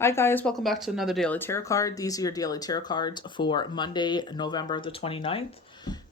Hi guys, welcome back to another daily tarot card. These are your daily tarot cards for Monday, November the 29th,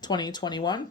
2021.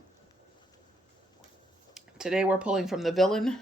Today we're pulling from the Villain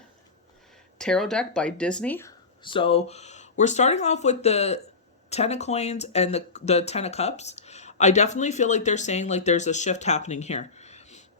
Tarot deck by Disney. So we're starting off with the Ten of Coins and the Ten of Cups. I definitely feel like they're saying like there's a shift happening here.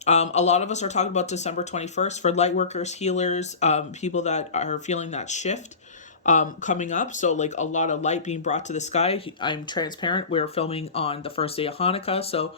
A lot of us are talking about December 21st for light workers, healers, people that are feeling that shift coming up. So, like a lot of light being brought to the sky. I'm transparent. We're filming on the first day of Hanukkah. So,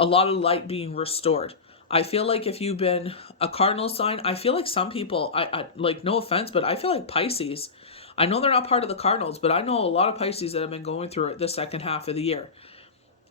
a lot of light being restored. I feel like if you've been a cardinal sign, I feel like some people, I like, no offense, but I feel like Pisces. I know they're not part of the cardinals, but I know a lot of Pisces that have been going through it the second half of the year.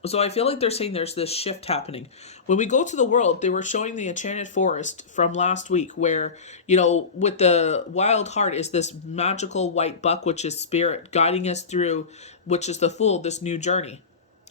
So I feel like they're saying there's this shift happening. When we go to the world, they were showing the Enchanted Forest from last week where, with the wild heart is this magical white buck, which is spirit guiding us through, which is the Fool, this new journey.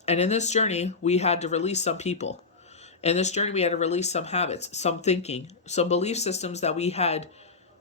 And in this journey, we had to release some people. In this journey, we had to release some habits, some thinking, some belief systems that we had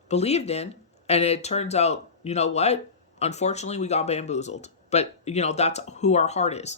believed in. And it turns out, you know what? Unfortunately, we got bamboozled. But, that's who our heart is.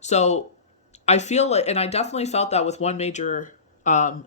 So I feel like, and I definitely felt that with one major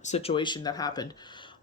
situation that happened,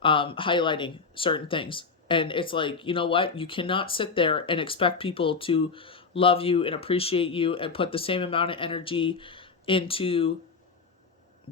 highlighting certain things. And it's like, you know what? You cannot sit there and expect people to love you and appreciate you and put the same amount of energy into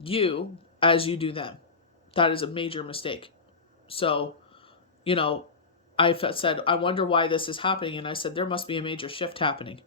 you as you do them. That is a major mistake. So, I said, I wonder why this is happening. And I said, there must be a major shift happening.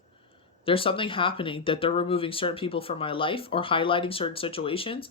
There's something happening that they're removing certain people from my life or highlighting certain situations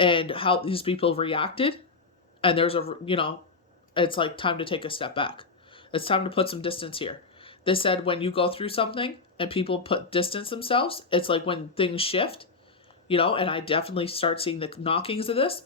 and how these people reacted. And there's it's like time to take a step back. It's time to put some distance here. They said when you go through something and people put distance themselves, it's like when things shift, and I definitely start seeing the knockings of this,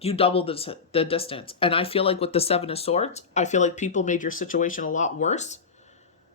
you double the distance. And I feel like with the Seven of Swords, I feel like people made your situation a lot worse.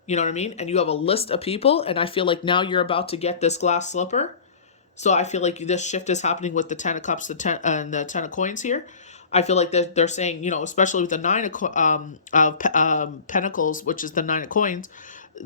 You know what I mean? And you have a list of people, and I feel like now you're about to get this glass slipper. So I feel like this shift is happening with the Ten of Cups and the Ten of Coins here. I feel like they're saying, especially with the Nine of Pentacles, which is the Nine of Coins,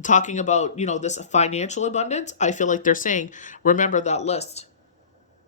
talking about, this financial abundance. I feel like they're saying, remember that list.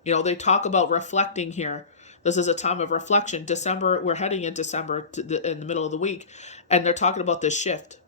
They talk about reflecting here. This is a time of reflection. December, we're heading in December in the middle of the week, and they're talking about this shift.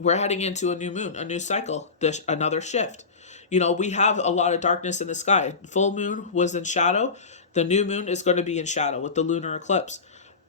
We're heading into a new moon, a new cycle, another shift. We have a lot of darkness in the sky. Full moon was in shadow. The new moon is going to be in shadow with the lunar eclipse.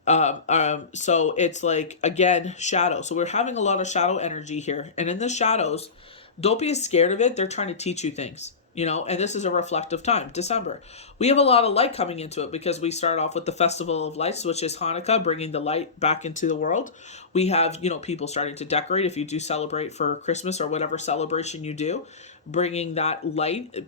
So it's like, again, shadow. So we're having a lot of shadow energy here. And in the shadows, don't be scared of it. They're trying to teach you things. And this is a reflective time, December. We have a lot of light coming into it because we start off with the Festival of Lights, which is Hanukkah, bringing the light back into the world. We have, people starting to decorate if you do celebrate for Christmas or whatever celebration you do, bringing that light,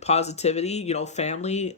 positivity, family,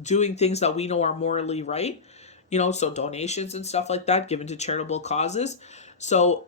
doing things that we know are morally right, so donations and stuff like that given to charitable causes. So,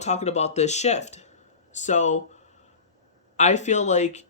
talking about this shift. So I feel like,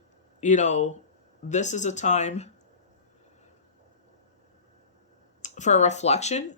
this is a time for reflection.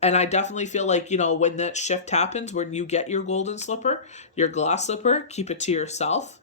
And I definitely feel like, when that shift happens, when you get your golden slipper, your glass slipper, keep it to yourself.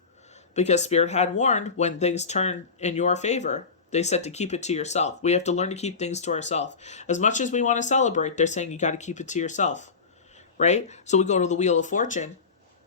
Because Spirit had warned when things turn in your favor, they said to keep it to yourself. We have to learn to keep things to ourselves. As much as we want to celebrate, they're saying you got to keep it to yourself. Right? So we go to the Wheel of Fortune.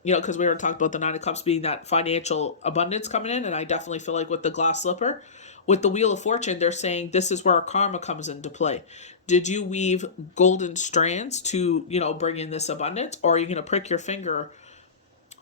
Because we were talking about the Nine of Cups being that financial abundance coming in, and I definitely feel like with the glass slipper, with the Wheel of Fortune, they're saying this is where our karma comes into play. Did you weave golden strands to, bring in this abundance, or are you going to prick your finger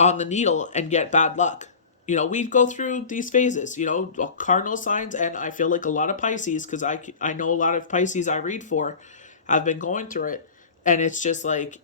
on the needle and get bad luck? We go through these phases, cardinal signs, and I feel like a lot of Pisces, because I know a lot of Pisces I read for have been going through it, and it's just like,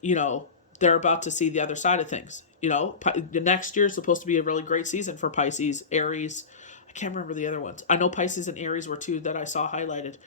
they're about to see the other side of things. The next year is supposed to be a really great season for Pisces, Aries. I can't remember the other ones. I know Pisces and Aries were two that I saw highlighted.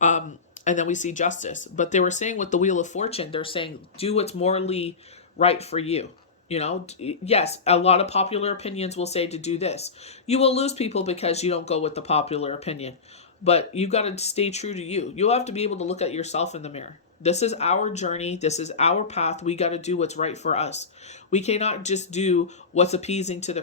And then we see justice. But they were saying with the Wheel of Fortune, they're saying, do what's morally right for you. Yes, a lot of popular opinions will say to do this. You will lose people because you don't go with the popular opinion. But you got to stay true to you. You'll have to be able to look at yourself in the mirror. This is our journey. This is our path. We got to do what's right for us. We cannot just do what's appeasing to the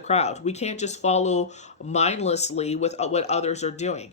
crowd. We can't just follow mindlessly with what others are doing.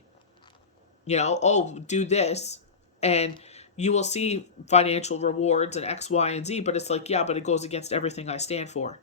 Oh, do this and you will see financial rewards and X, Y, and Z, but it's like, yeah, but it goes against everything I stand for.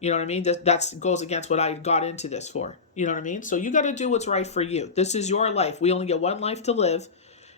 You know what I mean? That goes against what I got into this for. You know what I mean? So you got to do what's right for you. This is your life. We only get one life to live,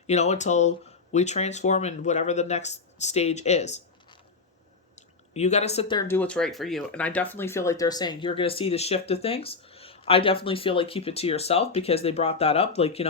until we transform in whatever the next stage is. You got to sit there and do what's right for you. And I definitely feel like they're saying you're going to see the shift of things. I definitely feel like keep it to yourself, because they brought that up. Like,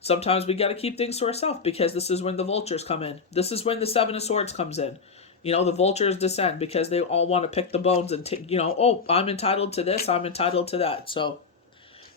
sometimes we got to keep things to ourselves, because this is when the vultures come in. This is when the Seven of Swords comes in. The vultures descend because they all want to pick the bones and take, oh, I'm entitled to this, I'm entitled to that. So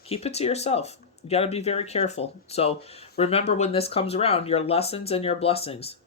keep it to yourself. You got to be very careful. So remember, when this comes around, your lessons and your blessings.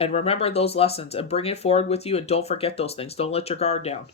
And remember those lessons and bring it forward with you, and don't forget those things. Don't let your guard down.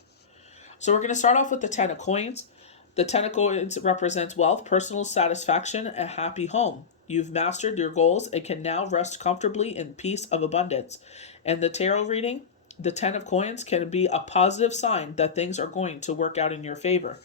So we're going to start off with the Ten of Coins. The Ten of Coins represents wealth, personal satisfaction, a happy home. You've mastered your goals and can now rest comfortably in peace of abundance. And the tarot reading, the Ten of Coins can be a positive sign that things are going to work out in your favor.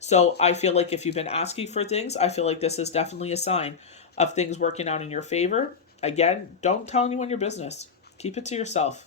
So I feel like if you've been asking for things, I feel like this is definitely a sign of things working out in your favor. Again, don't tell anyone your business. Keep it to yourself.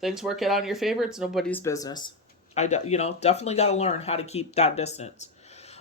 Things working out in your favor, it's nobody's business. Definitely got to learn how to keep that distance.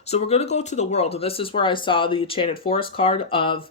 So we're going to go to the world, and this is where I saw the Enchanted Forest card of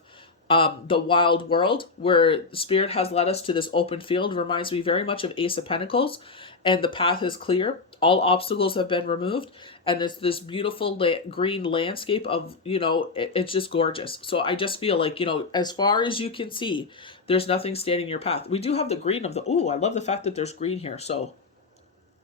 the wild world, where Spirit has led us to this open field. Reminds me very much of Ace of Pentacles, and the path is clear. All obstacles have been removed, and it's this beautiful green landscape of, it's just gorgeous. So I just feel like, as far as you can see, there's nothing standing in your path. We do have the green of I love the fact that there's green here. So,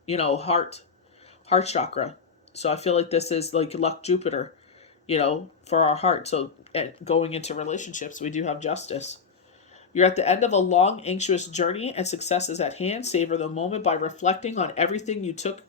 heart chakra. So I feel like this is like luck Jupiter, for our heart. So going into relationships, we do have justice. You're at the end of a long, anxious journey, and success is at hand. Savor the moment by reflecting on everything you took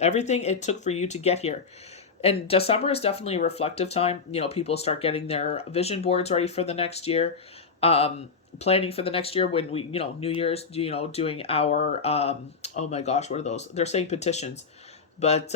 everything it took for you to get here. And December is definitely a reflective time. People start getting their vision boards ready for the next year. Planning for the next year, when we, New Year's, doing our, oh my gosh, what are those? They're saying petitions, but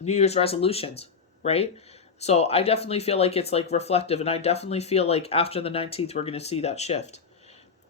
New Year's resolutions, right? So I definitely feel like it's like reflective, and I definitely feel like after the 19th, we're going to see that shift.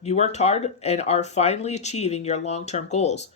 You worked hard and are finally achieving your long-term goals.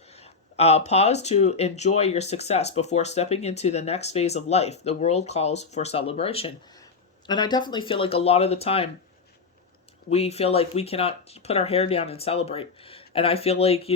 Pause to enjoy your success before stepping into the next phase of life. The world calls for celebration. And I definitely feel like a lot of the time, we feel like we cannot put our hair down and celebrate. And I feel like,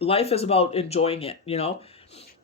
life is about enjoying it,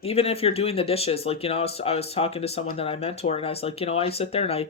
Even if you're doing the dishes, like, I was talking to someone that I mentor, and I was like, I sit there and I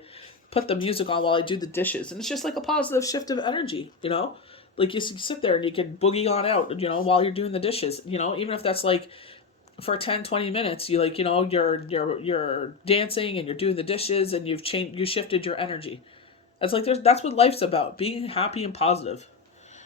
put the music on while I do the dishes. And it's just like a positive shift of energy, Like, you sit there and you can boogie on out, while you're doing the dishes, even if that's like for 10, 20 minutes, you like, you're dancing and you're doing the dishes, and you shifted your energy. It's like that's what life's about, being happy and positive.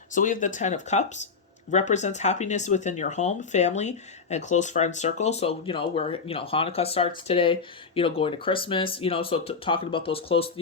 So we have the Ten of Cups, represents happiness within your home, family, and close friend circle. So, where, Hanukkah starts today, going to Christmas, so talking about those close,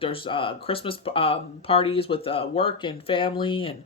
there's Christmas parties with work and family and,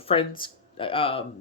friends,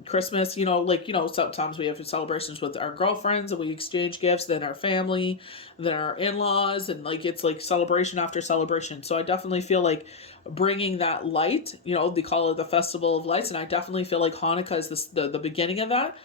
Christmas, sometimes we have celebrations with our girlfriends and we exchange gifts, then our family, then our in-laws, and like it's like celebration after celebration. So I definitely feel like bringing that light, they call it the Festival of Lights, and I definitely feel like Hanukkah is the beginning of that,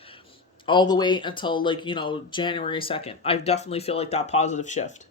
all the way until like, January 2nd. I definitely feel like that positive shift.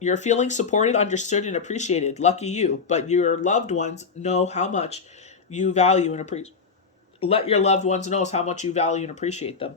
You're feeling supported, understood, and appreciated. Lucky you. But your loved ones know how much you value and appreciate. Let your loved ones know how much you value and appreciate them.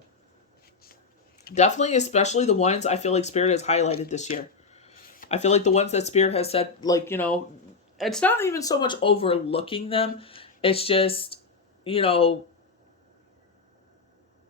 Definitely, especially the ones I feel like Spirit has highlighted this year. I feel like the ones that Spirit has said, like, it's not even so much overlooking them. It's just,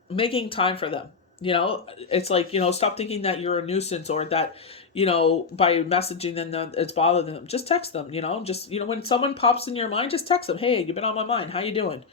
making time for them. It's like, stop thinking that you're a nuisance, or that, by messaging them, that it's bothering them. Just text them, just, when someone pops in your mind, just text them. Hey, you've been on my mind. How you doing?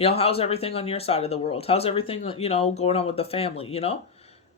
How's everything on your side of the world? How's everything, going on with the family,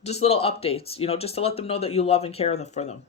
just little updates, just to let them know that you love and care for them.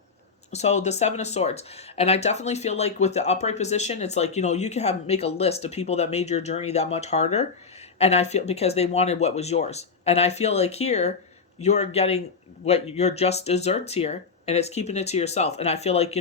So the Seven of Swords, and I definitely feel like with the upright position, it's like you can make a list of people that made your journey that much harder, and I feel because they wanted what was yours, and I feel like here you're getting what your just desserts here, and it's keeping it to yourself. And I feel like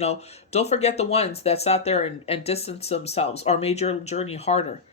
don't forget the ones that sat there and distanced themselves or made your journey harder,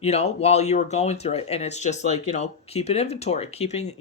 while you were going through it, and it's just like keep an inventory, keeping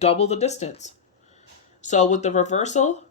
double the distance. So with the reversal,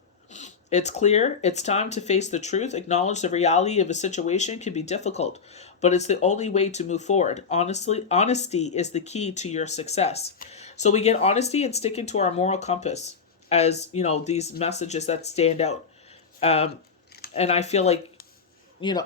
it's clear it's time to face the truth, acknowledge the reality of a situation can be difficult, but it's the only way to move forward. Honesty is the key to your success. So we get honesty and sticking to our moral compass as, these messages that stand out. And I feel like,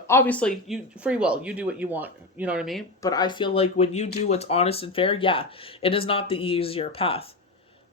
obviously you free will, you do what you want, you know what I mean? But I feel like when you do what's honest and fair, yeah, it is not the easier path.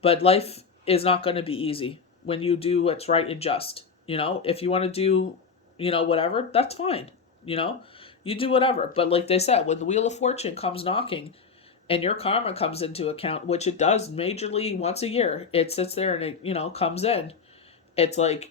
But life is not going to be easy when you do what's right and just. If you want to do, whatever, that's fine. You do whatever. But like they said, when the Wheel of Fortune comes knocking and your karma comes into account, which it does majorly once a year, it sits there and it, comes in. It's like,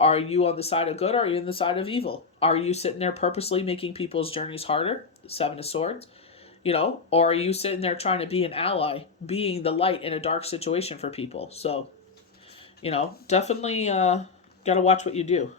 are you on the side of good or are you on the side of evil? Are you sitting there purposely making people's journeys harder? Seven of Swords. Or are you sitting there trying to be an ally, being the light in a dark situation for people? So, definitely got to watch what you do.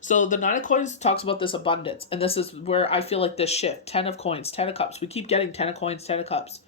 So the Nine of Coins talks about this abundance, and this is where I feel like this shift. 10 of Coins, 10 of Cups. We keep getting 10 of Coins, 10 of Cups.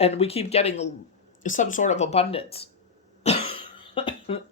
And we keep getting some sort of abundance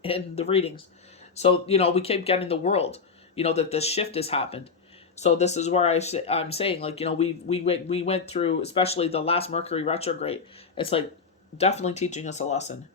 in the readings. So, we keep getting the world, that this shift has happened. So this is where I'm saying, like, we went through, especially the last Mercury retrograde. It's like definitely teaching us a lesson.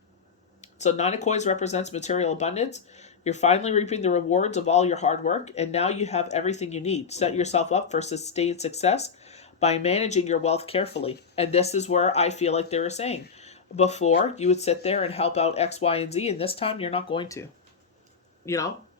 So Nine of Coins represents material abundance. You're finally reaping the rewards of all your hard work, and now you have everything you need. Set yourself up for sustained success by managing your wealth carefully. And this is where I feel like they were saying, before you would sit there and help out X, Y, and Z, and this time you're not going to.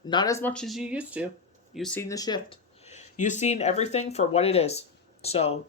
Not as much as you used to. You've seen the shift. You've seen everything for what it is. So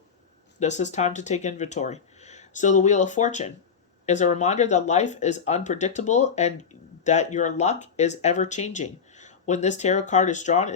this is time to take inventory. So the Wheel of Fortune is a reminder that life is unpredictable and that your luck is ever changing. When this tarot card is drawn,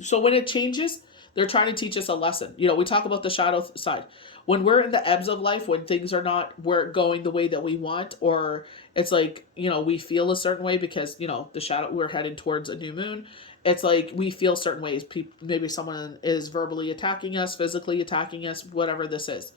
so when it changes, they're trying to teach us a lesson. We talk about the shadow side. When we're in the ebbs of life, when things are not we're going the way that we want, or it's like, we feel a certain way because, the shadow, we're heading towards a new moon. It's like we feel certain ways. Maybe someone is verbally attacking us, physically attacking us, whatever this is,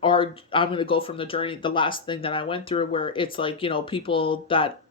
or I'm going to go from the journey, the last thing that I went through where it's like, people that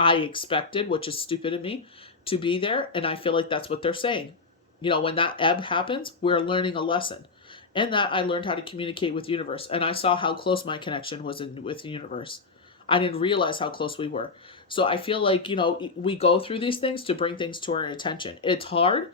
I expected, which is stupid of me, to be there. And I feel like that's what they're saying. When that ebb happens, we're learning a lesson. And that I learned how to communicate with the universe. And I saw how close my connection was with the universe. I didn't realize how close we were. So I feel like, we go through these things to bring things to our attention. It's hard,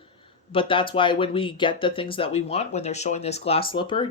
but that's why when we get the things that we want, when they're showing this glass slipper,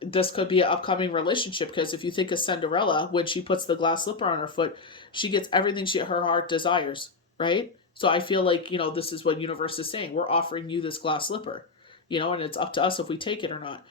this could be an upcoming relationship, because if you think of Cinderella, when she puts the glass slipper on her foot, she gets everything her heart desires, right? So I feel like, this is what universe is saying. We're offering you this glass slipper, and it's up to us if we take it or not.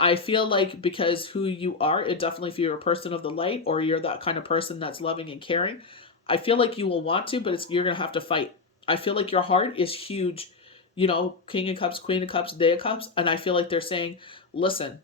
I feel like because who you are, it definitely, if you're a person of the light or you're that kind of person that's loving and caring, I feel like you will want to, but you're going to have to fight. I feel like your heart is huge, King of Cups, Queen of Cups, Day of Cups. And I feel like they're saying, listen,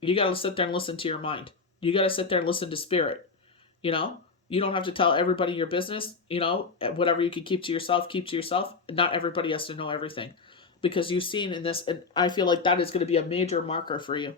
you got to sit there and listen to your mind. You got to sit there and listen to spirit. You don't have to tell everybody your business. Whatever you can keep to yourself, keep to yourself. Not everybody has to know everything, because you've seen in this, and I feel like that is going to be a major marker for you.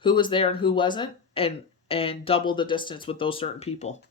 Who was there and who wasn't, and double the distance with those certain people.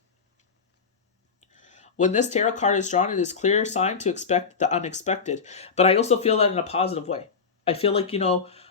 When this tarot card is drawn, it is a clear sign to expect the unexpected. But I also feel that in a positive way. I feel like,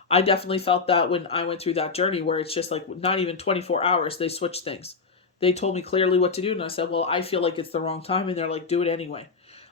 I definitely felt that when I went through that journey where it's just like not even 24 hours, they switched things. They told me clearly what to do, and I said, well, I feel like it's the wrong time, and they're like, do it anyway.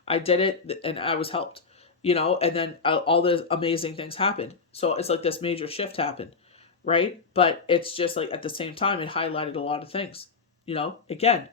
I did it, and I was helped, and then all the amazing things happened. So it's like this major shift happened, right? But it's just like at the same time, it highlighted a lot of things. Again,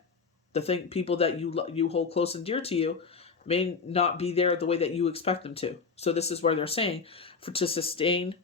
people that you hold close and dear to you may not be there the way that you expect them to. So this is where they're saying to sustain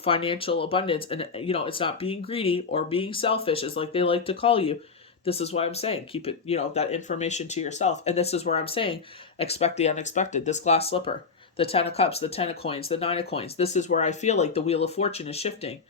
financial abundance. And, it's not being greedy or being selfish, is like they like to call you. This is why I'm saying keep it, that information to yourself. And this is where I'm saying expect the unexpected. This glass slipper, the 10 of cups, the 10 of coins, the 9 of coins. This is where I feel like the wheel of fortune is shifting.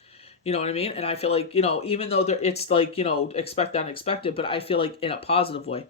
You know what I mean? And I feel like, even though it's like, expect the unexpected, but I feel like in a positive way,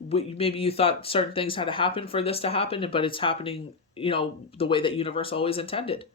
maybe you thought certain things had to happen for this to happen, but it's happening, the way that universe always intended.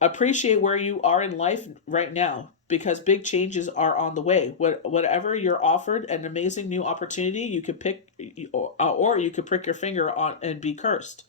Appreciate where you are in life right now because big changes are on the way. Whatever you're offered, an amazing new opportunity, you could pick, or you could prick your finger on and be cursed.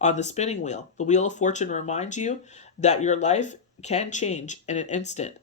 On the spinning wheel, the wheel of fortune reminds you that your life can change in an instant.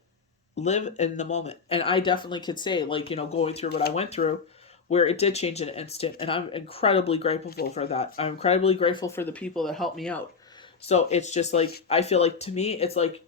Live in the moment. And I definitely could say, like, going through what I went through, where it did change in an instant. And I'm incredibly grateful for that. I'm incredibly grateful for the people that helped me out. So it's just like, I feel like to me, it's like,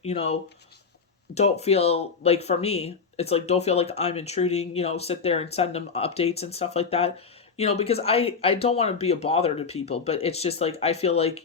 don't feel like, for me, it's like, don't feel like I'm intruding, sit there and send them updates and stuff like that. Because I don't want to be a bother to people, but it's just like, I feel like,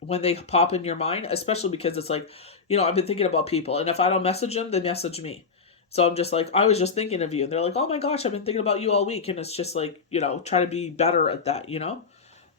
when they pop in your mind, especially because it's like, I've been thinking about people, and if I don't message them, they message me. So I'm just like, I was just thinking of you. And they're like, oh my gosh, I've been thinking about you all week. And it's just like, try to be better at that.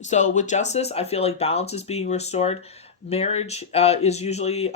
So with justice, I feel like balance is being restored. Marriage is usually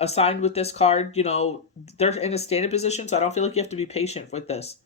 assigned with this card. They're in a standing position, so I don't feel like you have to be patient with this.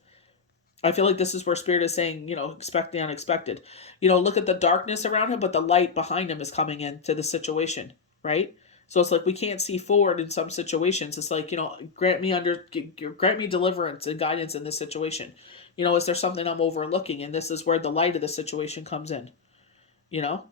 I feel like this is where Spirit is saying, expect the unexpected. Look at the darkness around him, but the light behind him is coming into the situation, right? So it's like we can't see forward in some situations. It's like, grant me deliverance and guidance in this situation. Is there something I'm overlooking? And this is where the light of the situation comes in.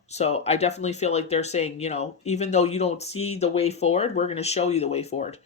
So I definitely feel like they're saying, even though you don't see the way forward, we're going to show you the way forward.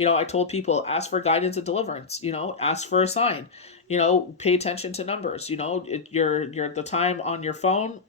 I told people, ask for guidance and deliverance, ask for a sign, pay attention to numbers, you're the time on your phone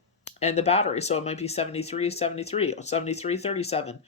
and the battery. So it might be 73 or 7337.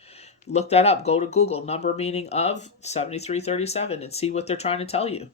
Look that up. Go to Google, number meaning of 7337, and see what they're trying to tell you.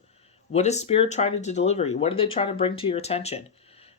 What is Spirit trying to deliver you? What are they trying to bring to your attention?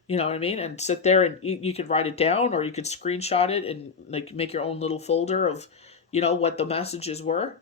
You know what I mean? And sit there and you could write it down, or you could screenshot it and like make your own little folder of, what the messages were,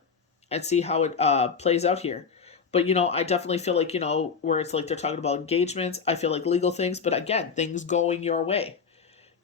and see how it plays out here. But I definitely feel like where it's like they're talking about engagements. I feel like legal things, but again, things going your way,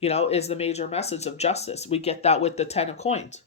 is the major message of justice. We get that with the 10 of coins.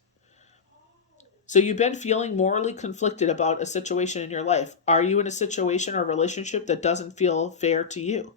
So you've been feeling morally conflicted about a situation in your life. Are you in a situation or relationship that doesn't feel fair to you?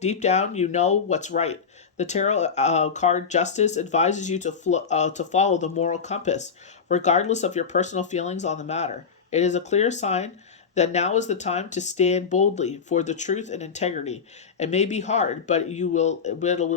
Deep down, you know what's right. The tarot card Justice advises you to follow the moral compass, regardless of your personal feelings on the matter. It is a clear sign that now is the time to stand boldly for the truth and integrity. It may be hard, but it will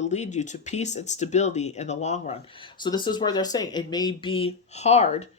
lead you to peace and stability in the long run. So this is where they're saying it may be hard,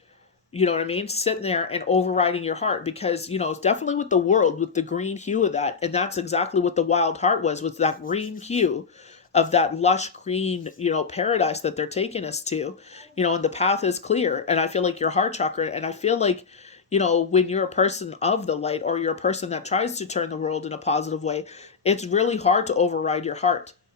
you know what I mean? Sitting there and overriding your heart, because, it's definitely with the world, with the green hue of that. And that's exactly what the wild heart was that green hue of that lush green, paradise that they're taking us to, and the path is clear. And I feel like your heart chakra, and I feel like, when you're a person of the light, or you're a person that tries to turn the world in a positive way, it's really hard to override your heart.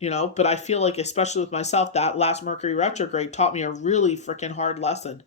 But I feel like, especially with myself, that last Mercury retrograde taught me a really freaking hard lesson.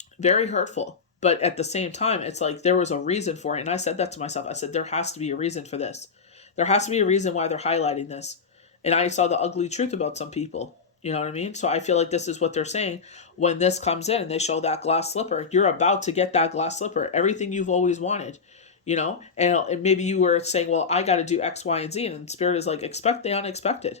Very hurtful. But at the same time, it's like there was a reason for it. And I said that to myself. I said, there has to be a reason for this. There has to be a reason why they're highlighting this. And I saw the ugly truth about some people. You know what I mean? So I feel like this is what they're saying. When this comes in and they show that glass slipper, you're about to get that glass slipper. Everything you've always wanted. And maybe you were saying, well, I got to do X, Y, and Z. And Spirit is like, expect the unexpected.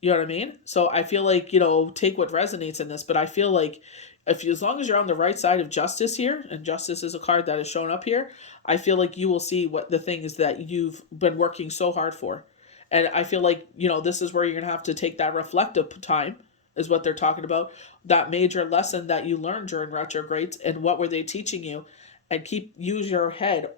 You know what I mean? So I feel like, take what resonates in this, but I feel like as long as you're on the right side of justice here, and justice is a card that is shown up here, I feel like you will see what the things that you've been working so hard for. And I feel like, this is where you're going to have to take that reflective time, is what they're talking about. That major lesson that you learned during retrogrades, and what were they teaching you, and use your head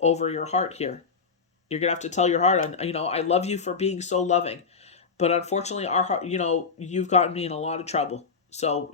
over your heart here. You're going to have to tell your heart, I love you for being so loving. But unfortunately, our heart, you've gotten me in a lot of trouble. So,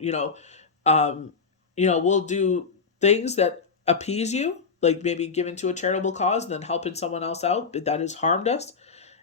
we'll do things that appease you, like maybe giving to a charitable cause and then helping someone else out, but that has harmed us.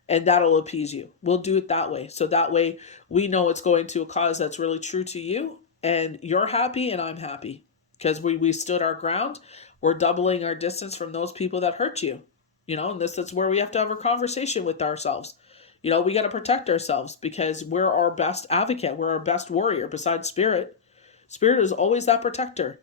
and that'll appease you. We'll do it that way. So that way we know it's going to a cause that's really true to you, and you're happy and I'm happy because we stood our ground. We're doubling our distance from those people that hurt you. And that's where we have to have a conversation with ourselves. We got to protect ourselves because we're our best advocate. We're our best warrior besides spirit. Spirit is always that protector.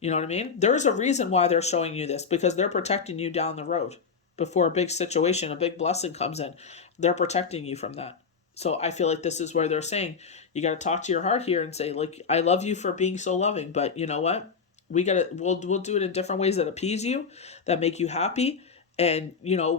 You know what I mean? There's a reason why they're showing you this, because they're protecting you down the road. Before a big situation, a big blessing comes in, they're protecting you from that. So I feel like this is where they're saying, you got to talk to your heart here and say, like, I love you for being so loving, but you know what? We'll do it in different ways that appease you, that make you happy, and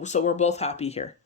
so we're both happy here.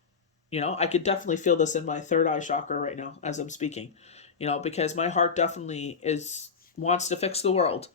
I could definitely feel this in my third eye chakra right now as I'm speaking. Because my heart definitely wants to fix the world.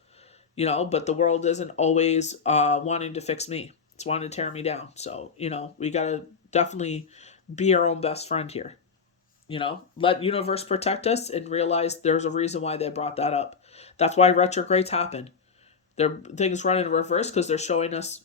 But the world isn't always wanting to fix me. It's wanting to tear me down. So, we got to definitely be our own best friend here. Let universe protect us and realize there's a reason why they brought that up. That's why retrogrades happen. Things run in reverse because they're showing us,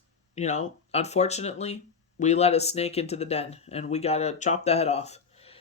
unfortunately, we let a snake into the den and we got to chop the head off.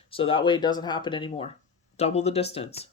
So that way it doesn't happen anymore. Double the distance.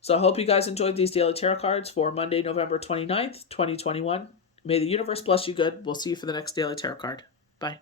So I hope you guys enjoyed these daily tarot cards for Monday, November 29th, 2021. May the universe bless you good. We'll see you for the next daily tarot card. Bye.